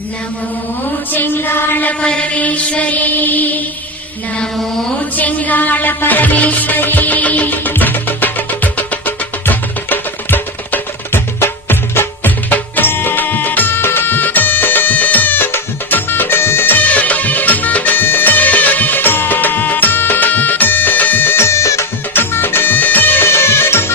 నమో చెంగాళ పరమేశ్వరి, నమో చెంగాళ పరమేశ్వరి.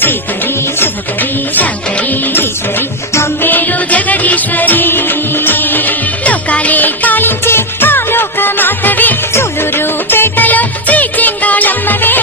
శ్రీకరి శుభకరి శంకరి ఈశ్వరి మమ్మేలు జగదీశ్వరి. లోకాలే పాలించే ఆలోక మాతవే, సూళూరు పేటలో శ్రీ చెంగాళమ్మవే.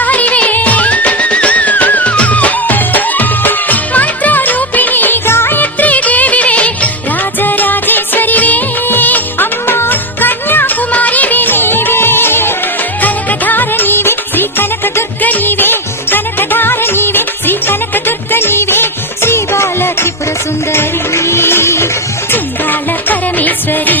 చెంగాళ పరమేశ్వరి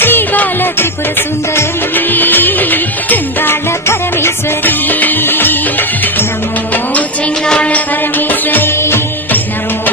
శ్రీబాల త్రిపుర సుందరి, చెంగాళ పరమేశ్వరి. నమో చెంగాళ పరమేశ్వరి, నమో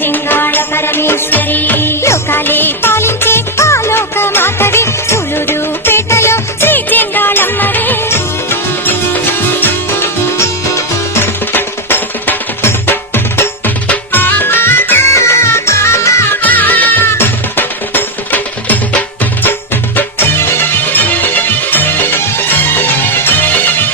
చెంగాళ పరమేశ్వరి. లోకాలే పాలించే ఆలోక మాతవే, సూళూరు పేటలో శ్రీ చెంగాళమ్మవే.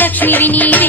లక్ష్మివి నీవే,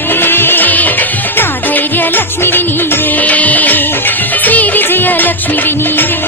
నా ధైర్య లక్ష్మివి నీవే, శ్రీ విజయ లక్ష్మివి నీవే,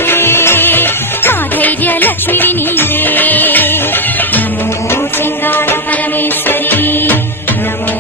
నా ధైర్య లక్ష్మివి నీవే. నమో చెంగాళ పరమేశ్వరి, నమో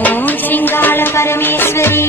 చెంగాళ పరమేశ్వరి.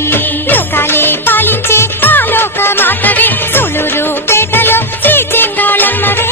లోకాలే పాలించే ఆలోక మాతవే, సూళూరు పేటలో శ్రీ చెంగాళమ్మవే.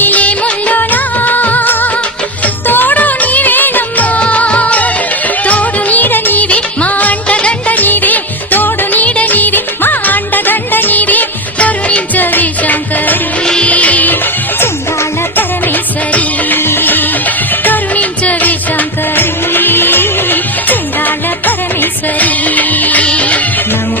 నమో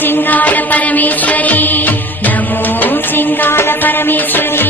చెంగాళ పరమేశ్వరి, నమో చెంగాళ పరమేశ్వరి.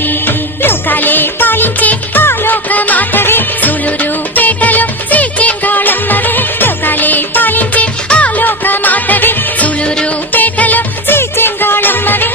లోకాలే పాలించే ఆలోక మాతవే, సూళూరు పేటలో శ్రీ చెంగాళమ్మవే. లోకాలే పాలించే ఆలోక మాతవే, సూళూరు పేటలో శ్రీ చెంగాళమ్మవే.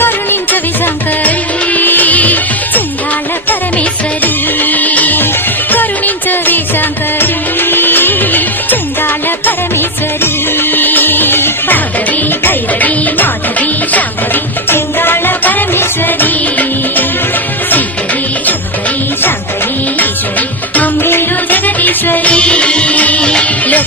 కరుణించవి శంకరి చెంగాళ పరమేశ్వరి, కరుణించవి శంకరి చెంగాళ పరమేశ్వరి.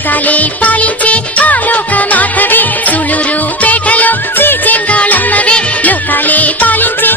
లోకాలే పాలించే ఆలోక మాతవే సుళూరు పేటలో శ్రీ చెంగాళమ్మవే లోకాలే పాలించే